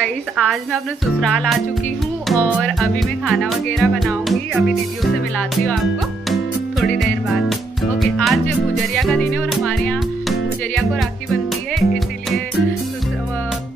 Guys, आज मैं अपने ससुराल आ चुकी हूँ और अभी मैं खाना वगैरह बनाऊंगी। अभी दीदियों से मिलाती हूँ आपको थोड़ी देर बाद। ओके, आज गुजरिया का दिन है और हमारे यहाँ गुजरिया को राखी बनती है, इसीलिए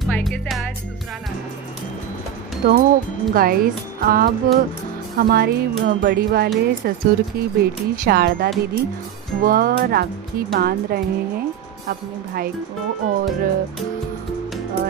मायके से आज ससुराल आना। तो गाइस, अब हमारी बड़ी वाले ससुर की बेटी शारदा दीदी वह राखी बांध रहे हैं अपने भाई को। और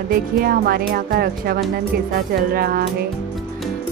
देखिए हमारे यहाँ का रक्षाबंधन कैसा चल रहा है।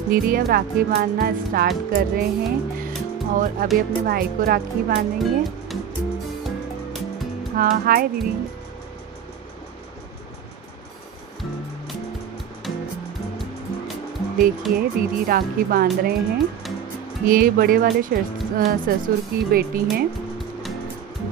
दीदी अब राखी बांधना स्टार्ट कर रहे हैं और अभी अपने भाई को राखी बांधेंगे। हाँ, हाय दीदी। देखिए दीदी राखी बांध रहे हैं। ये बड़े वाले ससुर की बेटी हैं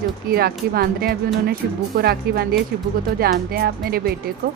जो कि राखी बांध रहे हैं। अभी उन्होंने शिब्बू को राखी बांधी है। शिब्बू को तो जानते हैं आप, मेरे बेटे को।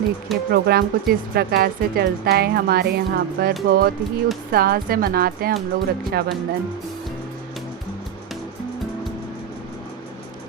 देखिए प्रोग्राम कुछ इस प्रकार से चलता है हमारे यहाँ पर। बहुत ही उत्साह से मनाते हैं हम लोग रक्षाबंधन।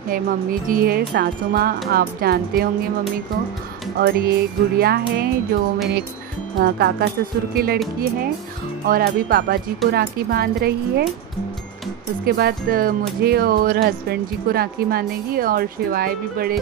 ये मम्मी जी है, सासू माँ, आप जानते होंगे मम्मी को। और ये गुड़िया है जो मेरे काका ससुर की लड़की है और अभी पापा जी को राखी बांध रही है। उसके बाद मुझे और हस्बैंड जी को राखी बांधेगी। और शिवाय भी बड़े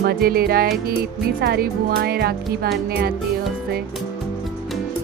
मज़े ले रहा है कि इतनी सारी बुआएं राखी बांधने आती है उससे,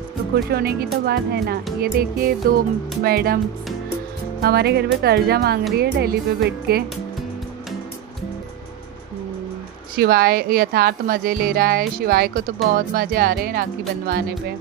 तो खुश होने की तो बात है ना। ये देखिए दो मैडम हमारे घर पे कर्जा मांग रही है दिल्ली पे बैठ के। शिवाय यथार्थ मज़े ले रहा है। शिवाय को तो बहुत मज़े आ रहे हैं राखी बंधवाने पे।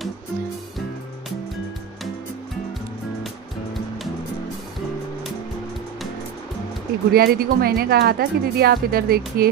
गुड़िया दीदी को मैंने कहा था कि दीदी आप इधर देखिए।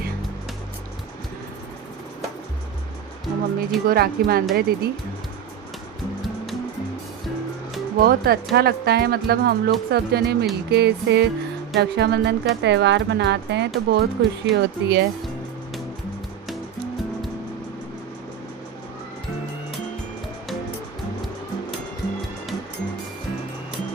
मम्मी जी को राखी बांध रहे दीदी। बहुत अच्छा लगता है, मतलब हम लोग सब जने मिलके इसे रक्षाबंधन का त्यौहार मनाते हैं तो बहुत खुशी होती है।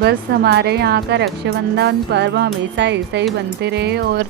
बस हमारे यहाँ का रक्षाबंधन पर्व हमेशा ऐसा ही बनते रहे और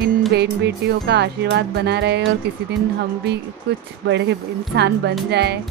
इन बहन बेटियों का आशीर्वाद बना रहे और किसी दिन हम भी कुछ बड़े इंसान बन जाए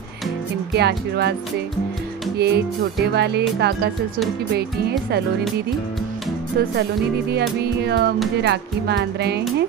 इनके आशीर्वाद से। ये छोटे वाले काका ससुर की बेटी है सलोनी दीदी। तो सलोनी दीदी अभी मुझे राखी बांध रहे हैं।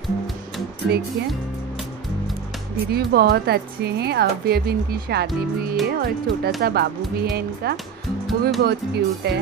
देखिए दीदी भी बहुत अच्छे हैं। अभी इनकी शादी भी हुई है और एक छोटा सा बाबू भी है इनका, वो भी बहुत क्यूट है।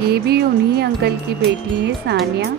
ये भी उन्हीं अंकल की बेटी है सानिया।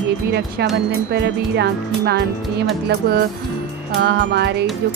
ये भी रक्षाबंधन पर अभी राखी बांधती है। मतलब हमारे जो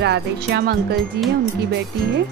राधेश्याम अंकल जी हैं उनकी बेटी है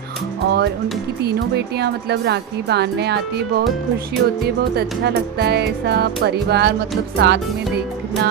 और उनकी तीनों बेटियां मतलब राखी बांधने आती है। बहुत खुशी होती है, बहुत अच्छा लगता है ऐसा परिवार मतलब साथ में देखना।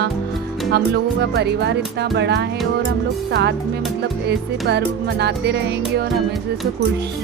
हम लोगों का परिवार इतना बड़ा है और हम लोग साथ में मतलब ऐसे पर्व मनाते रहेंगे और हमेशा से खुश,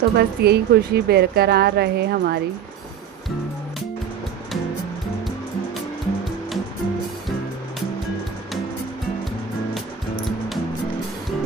तो बस यही खुशी बरकरार रहे हमारी।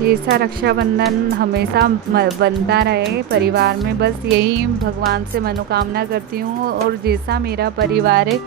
ऐसा रक्षाबंधन हमेशा बनता रहे परिवार में, बस यही भगवान से मनोकामना करती हूँ। और जैसा मेरा परिवार है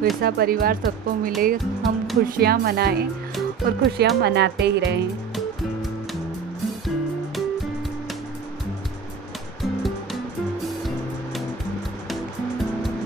वैसा परिवार सबको मिले, हम खुशियाँ मनाएं और खुशियाँ मनाते ही रहें।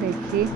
देखिए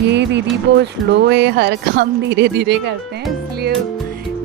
ये दीदी बहुत स्लो है, हर काम धीरे धीरे करते हैं इसलिए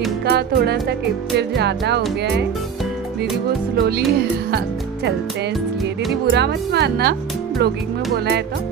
इनका थोड़ा सा कैप्चर ज़्यादा हो गया है। दीदी बहुत स्लोली चलते हैं इसलिए। दीदी बुरा मत मानना, ब्लॉगिंग में बोला है तो।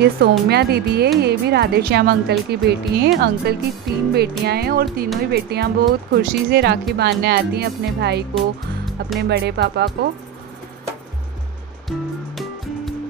ये सौम्या दीदी है, ये भी राधेश्याम अंकल की बेटी हैं। अंकल की 3 बेटियां हैं और तीनों ही बेटियां बहुत खुशी से राखी बांधने आती हैं अपने भाई को। अपने बड़े पापा को।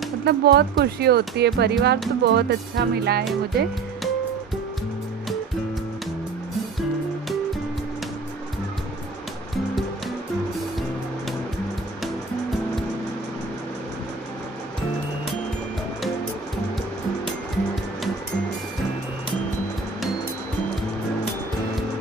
मतलब बहुत खुशी होती है, परिवार तो बहुत अच्छा मिला है मुझे।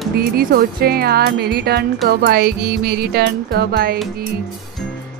दीदी सोच रहे हैं यार मेरी टर्न कब आएगी, मेरी टर्न कब आएगी,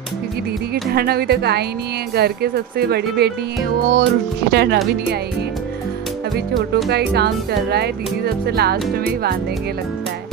क्योंकि दीदी की टर्न अभी तक आई नहीं है। घर के सबसे बड़ी बेटी है वो, और उनकी टर्न अभी नहीं आई है। अभी छोटों का ही काम चल रहा है, दीदी सबसे लास्ट में ही बांधेंगे लगता है।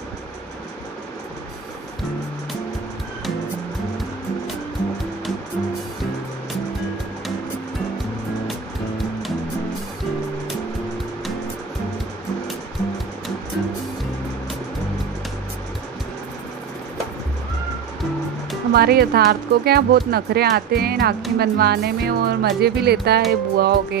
हमारे यथार्थ को क्या बहुत नखरे आते हैं राखी बनवाने में, और मज़े भी लेता है बुआओं के।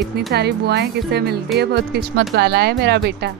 इतनी सारी बुआएं किससे मिलती है, बहुत किस्मत वाला है मेरा बेटा।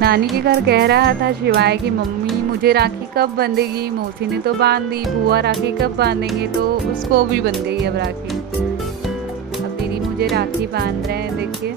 नानी के घर कह रहा था शिवाय की मम्मी मुझे राखी कब बंधेगी, मौसी ने तो बांध दी, बुआ राखी कब बांधेंगे, तो उसको भी बंध गई अब राखी। अब दीदी मुझे राखी बांध रहे हैं, देखिए।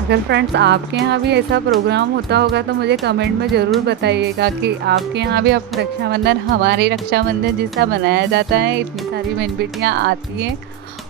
अगर फ्रेंड्स आपके यहाँ भी ऐसा प्रोग्राम होता होगा तो मुझे कमेंट में ज़रूर बताइएगा कि आपके यहाँ भी अब रक्षाबंधन हमारे रक्षाबंधन जैसा मनाया जाता है। इतनी सारी बहन बेटियाँ आती हैं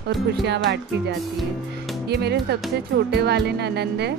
और खुशियाँ बांट की जाती हैं। ये मेरे सबसे छोटे वाले ननंद है,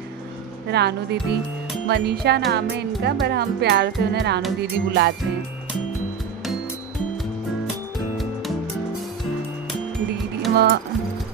रानू दीदी। मनीषा नाम है इनका, पर हम प्यार से उन्हें रानू दीदी बुलाते हैं।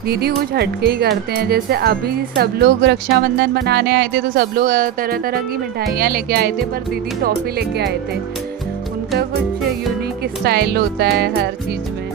दीदी कुछ हटके ही करते हैं। जैसे अभी सब लोग रक्षाबंधन मनाने आए थे तो सब लोग तरह तरह की मिठाइयाँ लेके आए थे, पर दीदी टॉफ़ी लेके आए थे। उनका कुछ यूनिक स्टाइल होता है हर चीज़ में।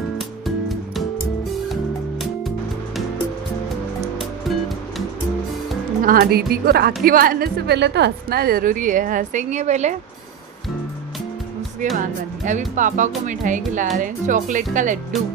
हाँ, दीदी को राखी बांधने से पहले तो हंसना ज़रूरी है, हंसेंगे पहले उसके बाद बांधेंगे। अभी पापा को मिठाई खिला रहे हैं, चॉकलेट का लड्डू।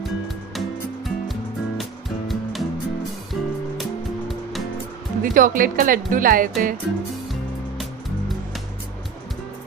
दीदी चॉकलेट का लड्डू लाए थे।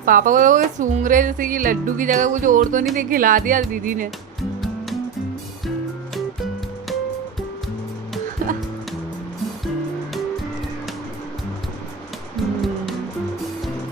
पापा को सूंघ रहे जैसे कि लड्डू की जगह कुछ और तो नहीं थे, खिला दिया दीदी ने।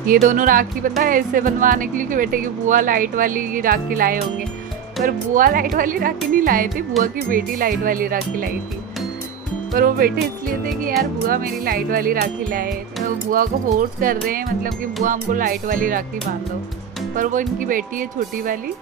ये दोनों राखी पता है ऐसे बनवाने के लिए कि बेटे की बुआ लाइट वाली राखी लाए होंगे, पर बुआ लाइट वाली राखी नहीं लाए थे, बुआ की बेटी लाइट वाली राखी लाई थी। पर वो बेटे इसलिए थे कि यार बुआ मेरी लाइट वाली राखी लाए, तो बुआ को फोर्स कर रहे हैं, मतलब कि बुआ हमको लाइट वाली राखी बांध दो। पर वो इनकी बेटी है छोटी वाली,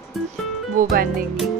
वो बांधेंगी।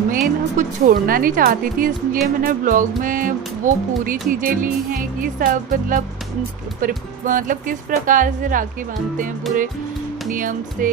मैं ना कुछ छोड़ना नहीं चाहती थी, इसलिए मैंने ब्लॉग में वो पूरी चीज़ें ली हैं कि सब मतलब किस प्रकार से राखी बांधते हैं पूरे नियम से।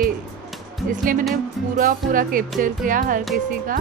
इसलिए मैंने पूरा कैप्चर किया हर किसी का।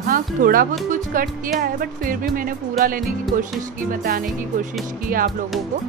हाँ, थोड़ा बहुत कुछ कट किया है, बट फिर भी मैंने पूरा लेने की कोशिश की, बताने की कोशिश की आप लोगों को।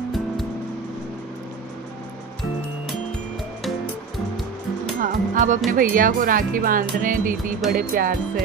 अब अपने भैया को राखी बांध रहे हैं दीदी बड़े प्यार से।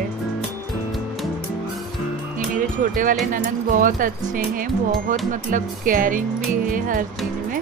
ये मेरे छोटे वाले ननंद बहुत अच्छे हैं, बहुत मतलब केयरिंग भी है हर चीज़ में।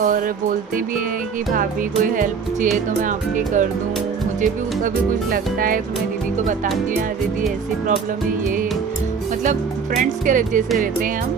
और बोलते भी हैं कि भाभी कोई हेल्प चाहिए तो मैं आपकी कर दूँ। मुझे भी कभी कुछ लगता है तो मैं दीदी को बताती हूँ, यार दीदी ऐसी प्रॉब्लम है, ये है। मतलब फ्रेंड्स के जैसे रहते हैं हम।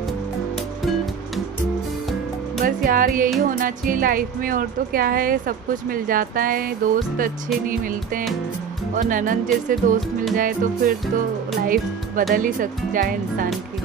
बस यार यही होना चाहिए लाइफ में, और तो क्या है, सब कुछ मिल जाता है, दोस्त अच्छे नहीं मिलते हैं, और ननद जैसे दोस्त मिल जाए तो फिर तो लाइफ बदल ही जाए इंसान की।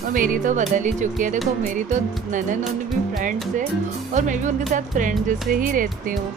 और मेरी तो बदल ही चुकी है। देखो मेरी तो ननद उन भी फ्रेंड्स है, और मैं भी उनके साथ फ्रेंड जैसे ही रहती हूँ।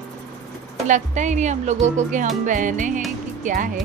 लगता ही नहीं हम लोगों को कि हम बहनें हैं कि क्या है।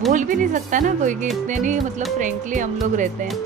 भूल भी नहीं सकता ना कोई कि इतने नहीं, मतलब फ्रेंकली हम लोग रहते हैं।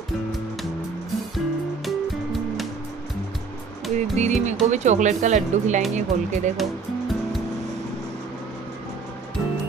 दीदी मेरे को भी चॉकलेट का लड्डू खिलाएंगे खोल के, देखो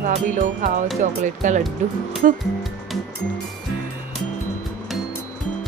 भाभी लोग खाओ चॉकलेट का लड्डू।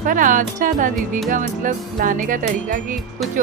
पर अच्छा था दीदी का, मतलब लाने का तरीका कि कुछ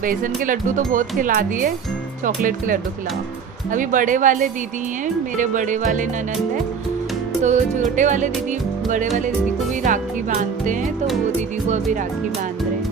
बेसन के लड्डू तो बहुत खिला दिए, चॉकलेट के लड्डू खिलाओ। अभी बड़े वाले दीदी हैं, मेरे बड़े वाले ननद हैं, तो छोटे वाले दीदी बड़े वाले दीदी को भी राखी बांधते हैं, तो वो दीदी को अभी राखी बांध रहे हैं।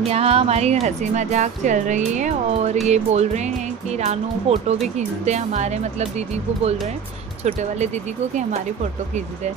यहाँ हमारी हंसी मजाक चल रही है, और ये बोल रहे हैं कि रानू फ़ोटो भी खींचते हैं हमारे, मतलब दीदी को बोल रहे हैं, छोटे वाले दीदी को, कि हमारी फ़ोटो खींच दे।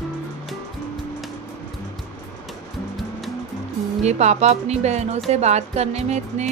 ये पापा अपनी बहनों से बात करने में इतने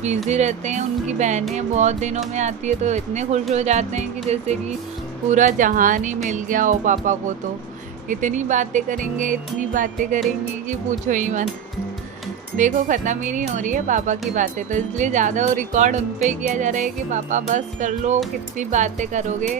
बिज़ी रहते हैं, उनकी बहनें बहुत दिनों में आती है तो इतने खुश हो जाते हैं कि जैसे कि पूरा जहान ही मिल गया हो पापा को। तो इतनी बातें करेंगे, इतनी बातें करेंगे कि पूछो ही मत। देखो ख़त्म ही नहीं हो रही है पापा की बातें, तो इसलिए ज़्यादा वो रिकॉर्ड उन पे किया जा रहा है कि पापा बस कर लो, कितनी बातें करोगे।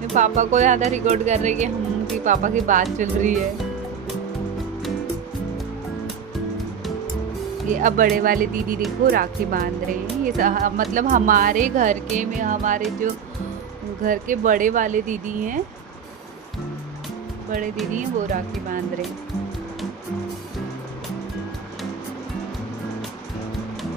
ये पापा को ज़्यादा रिकॉर्ड कर रही है हम, कि पापा की बात चल रही है। ये अब बड़े वाले दीदी देखो राखी बांध रहे हैं, ये मतलब हमारे घर के में, हमारे जो घर के बड़े वाले दीदी हैं, बड़े दीदी हैं, वो राखी बांध रहे हैं।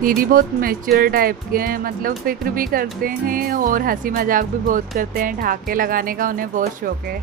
दीदी बहुत मैच्योर टाइप के हैं, मतलब फिक्र भी करते हैं और हंसी मजाक भी बहुत करते हैं, ढाके लगाने का उन्हें बहुत शौक है।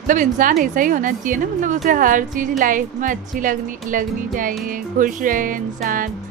मतलब इंसान ऐसा ही होना चाहिए ना, मतलब उसे हर चीज़ लाइफ में अच्छी लगनी चाहिए, खुश रहे इंसान,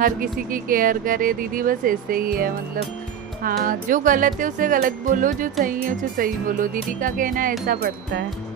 हर किसी की केयर करे। दीदी बस ऐसे ही है, मतलब हाँ, जो गलत है उसे गलत बोलो, जो सही है उसे सही बोलो, दीदी का कहना ऐसा पड़ता है।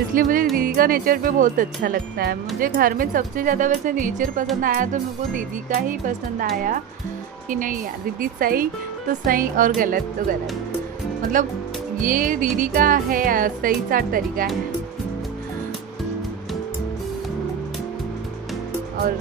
इसलिए मुझे दीदी का नेचर पे बहुत अच्छा लगता है। मुझे घर में सबसे ज़्यादा वैसे नेचर पसंद आया तो मेरे को दीदी का ही पसंद आया, कि नहीं यार दीदी सही तो सही और गलत तो गलत, मतलब ये दीदी का है, सही सा तरीका है। और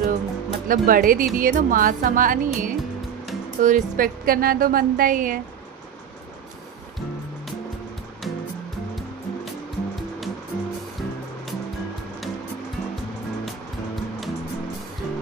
मतलब बड़े दीदी है तो माँ समान ही है, तो रिस्पेक्ट करना तो बनता ही है।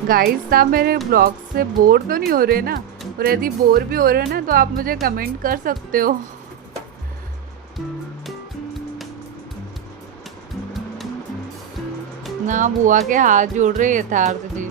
गाइस आप मेरे ब्लॉग से बोर तो नहीं हो रहे ना, और यदि बोर भी हो रहे हो ना तो आप मुझे कमेंट कर सकते हो। ना बुआ के हाथ जोड़ रहे यथार्थ जी,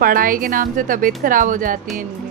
पढ़ाई के नाम से तबीयत खराब हो जाती है इनकी।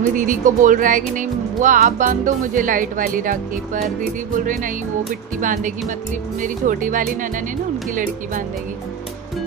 मेरी दीदी को बोल रहा है कि नहीं बुआ आप बांध दो मुझे लाइट वाली राखी, पर दीदी बोल रहे नहीं वो बिट्टी बांधेगी, मतलब मेरी छोटी वाली ननन है ना उनकी लड़की बांधेगी,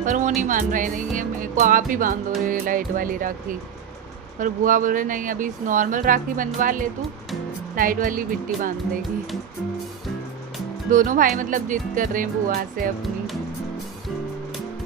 पर वो नहीं मान रहे, नहीं है मेरे को आप ही बांध दो रे लाइट वाली राखी। पर बुआ बोल रहे नहीं अभी नॉर्मल राखी बंधवा ले तू, लाइट वाली बिट्टी बांध देगी। दोनों भाई मतलब जिद कर रहे हैं बुआ से अपनी,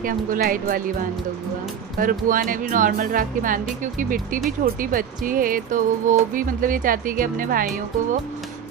कि हमको लाइट वाली बांध दो बुआ। पर बुआ ने भी नॉर्मल राखी बांधी, क्योंकि बिट्टी भी छोटी बच्ची है तो वो भी मतलब ये चाहती है कि अपने भाइयों को वो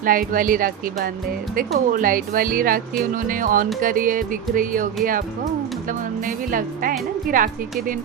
लाइट वाली राखी बांधे। देखो वो लाइट वाली राखी उन्होंने ऑन करी है, दिख रही होगी आपको, मतलब उन्हें भी लगता है ना कि राखी के दिन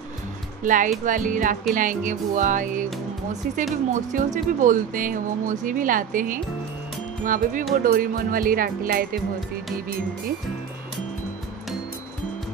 लाइट वाली राखी लाएंगे बुआ, ये मौसियों से भी बोलते हैं, वो मौसी भी लाते हैं। वहाँ पे भी वो डोरेमोन वाली राखी लाए थे मौसी जी भी इनकी।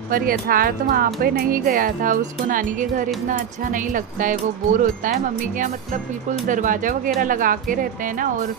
पर यथार्थ वहाँ पे नहीं गया था, उसको नानी के घर इतना अच्छा नहीं लगता है, वो बोर होता है। मम्मी के यहाँ मतलब बिल्कुल दरवाज़ा वगैरह लगा के रहते हैं ना, और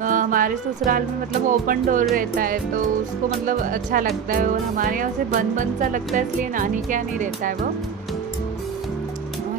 हमारे ससुराल में मतलब ओपन डोर रहता है, तो उसको मतलब अच्छा लगता है। और हमारे यहाँ से बंद बंद सा लगता है, इसलिए नानी के यहाँ नहीं रहता है वो।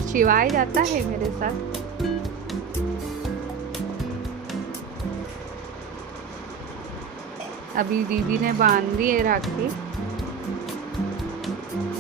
शिवाय जाता है मेरे साथ। अभी दीदी ने बांध दी है राखी,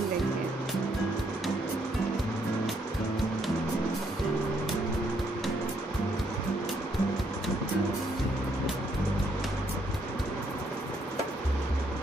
देखिए।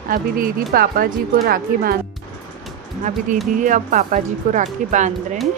अभी दीदी पापा जी को राखी बांध रहे हैं।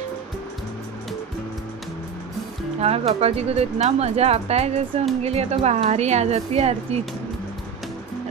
हमारे पापा जी को तो इतना मज़ा आता है, जैसे उनके लिए तो बाहर ही आ जाती है हर चीज़।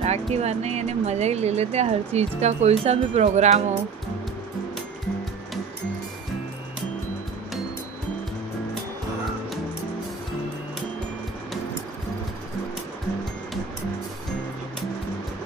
राखी बांधने यानी मज़ा ही ले लेते हैं हर चीज़ का, कोई सा भी प्रोग्राम हो।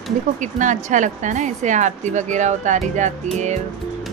देखो कितना अच्छा लगता है ना, ऐसे आरती वगैरह उतारी जाती है,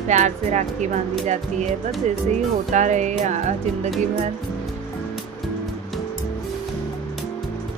प्यार से राखी बांधी जाती है। बस ऐसे ही होता रहे ज़िंदगी भर,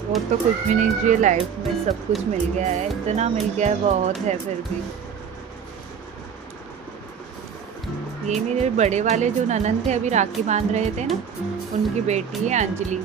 और तो कुछ भी नहीं चाहिए लाइफ में, सब कुछ मिल गया है, इतना मिल गया है बहुत है। फिर भी ये मेरे बड़े वाले जो ननद थे अभी राखी बांध रहे थे ना, उनकी बेटी है अंजलि।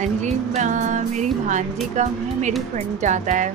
मेरी भांजी का है, मेरी फ्रेंड ज़्यादा है,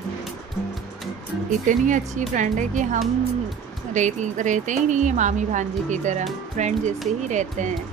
इतनी अच्छी फ्रेंड है कि हम रहते ही नहीं है मामी भांजी की तरह, फ्रेंड जैसे ही रहते हैं।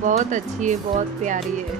बहुत अच्छी है, बहुत प्यारी है,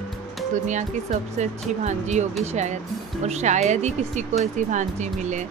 दुनिया की सबसे अच्छी भांजी होगी शायद, और शायद ही किसी को ऐसी भांजी मिले।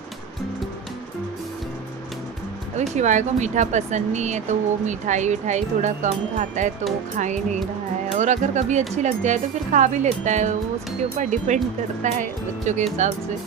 अभी शिवाय को मीठा पसंद नहीं है, तो वो मिठाई थोड़ा कम खाता है, तो वो खा ही नहीं रहा है। और अगर कभी अच्छी लग जाए तो फिर खा भी लेता है, वो उसके ऊपर डिपेंड करता है बच्चों के हिसाब से।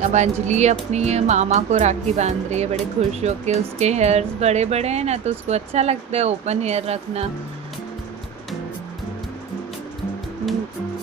अब अंजलि अपनी मामा को राखी बांध रही है बड़े खुश होके। उसके हेयर्स बड़े बड़े हैं ना, तो उसको अच्छा लगता है ओपन हेयर रखना।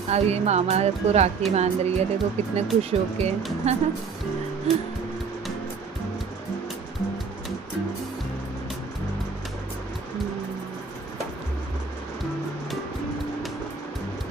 अब ये मामा को राखी बांध रही है, देखो कितने खुश होके।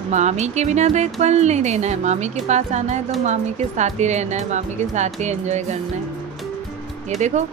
मामी के बिना तो एक पल नहीं रहना है, मामी के पास आना है तो मामी के साथ ही रहना है, मामी के साथ ही एंजॉय करना है। ये देखो,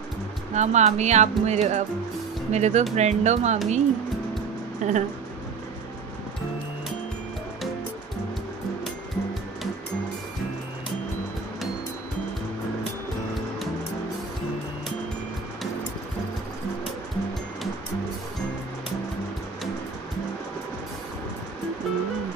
हाँ मामी आप मेरे तो फ्रेंड हो मामी।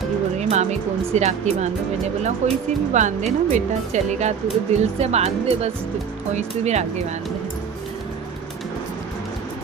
बोल रही मामी कौन सी राखी बांधो, मैंने बोला कोई सी भी बांध दे ना बेटा, चलेगा, तू तो दिल से बांध दे, बस कोई सी भी राखी बांध दे।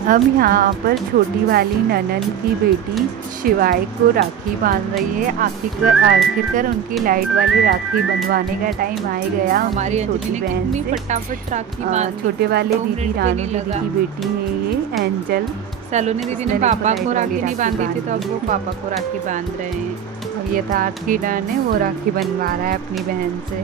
हम यहाँ पर छोटी वाली ननद की बेटी शिवाय को राखी बांध रही है। आखिरकार उनकी लाइट वाली राखी बंधवाने का टाइम आ गया। हमारी छोटी बहन से फटाफट राखी बांध, छोटे वाले दीदी रानू दीदी की बेटी है ये एंजल। सलोनी दीदी ने पापा को राखी नहीं बांधी थी, तो अब वो पापा को राखी बांध रहे हैं। अब यथार्थ की डन है, वो राखी बनवा रहा है अपनी बहन से।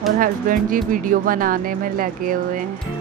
और हस्बैंड जी वीडियो बनाने में लगे हुए हैं।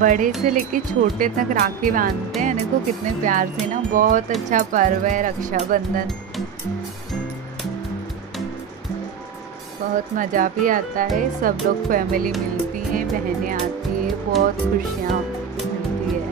बड़े से लेके छोटे तक राखी बांधते हैं, देखो कितने प्यार से ना। बहुत अच्छा पर्व है रक्षाबंधन, बहुत मज़ा भी आता है। सब लोग फैमिली मिलती हैं, बहनें आती है, बहुत खुशियाँ मिलती है।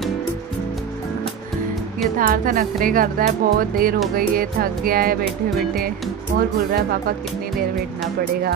यथार्थ नखरे करता है, बहुत देर हो गई है, थक गया है बैठे बैठे, और बोल रहा है पापा कितनी देर बैठना पड़ेगा।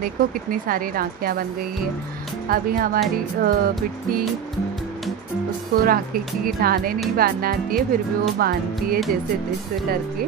देखो कितनी सारी राखियाँ बन गई है। अभी हमारी बिट्टी, उसको राखी की धाने नहीं बांधना आती है, फिर भी वो बांधती है जैसे तैसे करके।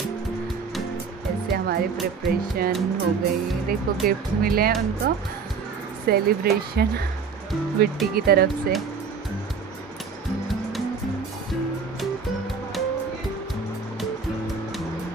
ऐसे हमारी प्रिपरेशन हो गई। देखो गिफ्ट मिले हैं उनको, सेलिब्रेशन बिट्टी की तरफ से।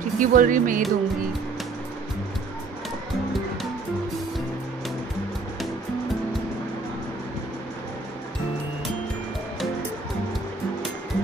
चिक्की बोल रही मैं ही दूंगी।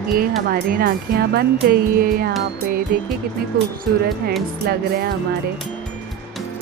ये हमारी राखियाँ बन गई है। यहाँ पे देखिए कितने खूबसूरत हैंड्स लग रहे हैं हमारे,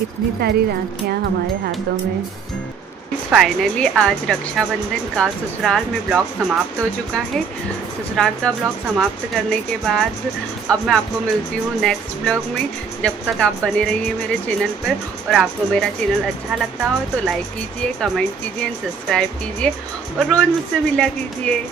इतनी सारी राखियाँ हमारे हाथों में। फाइनली आज रक्षाबंधन का ससुराल में ब्लॉग समाप्त हो चुका है। ससुराल का ब्लॉग समाप्त करने के बाद अब मैं आपको मिलती हूँ नेक्स्ट ब्लॉग में। जब तक आप बने रहिए मेरे चैनल पर, और आपको मेरा चैनल अच्छा लगता हो तो लाइक कीजिए, कमेंट कीजिए एंड सब्सक्राइब कीजिए और रोज़ मुझसे मिला कीजिए।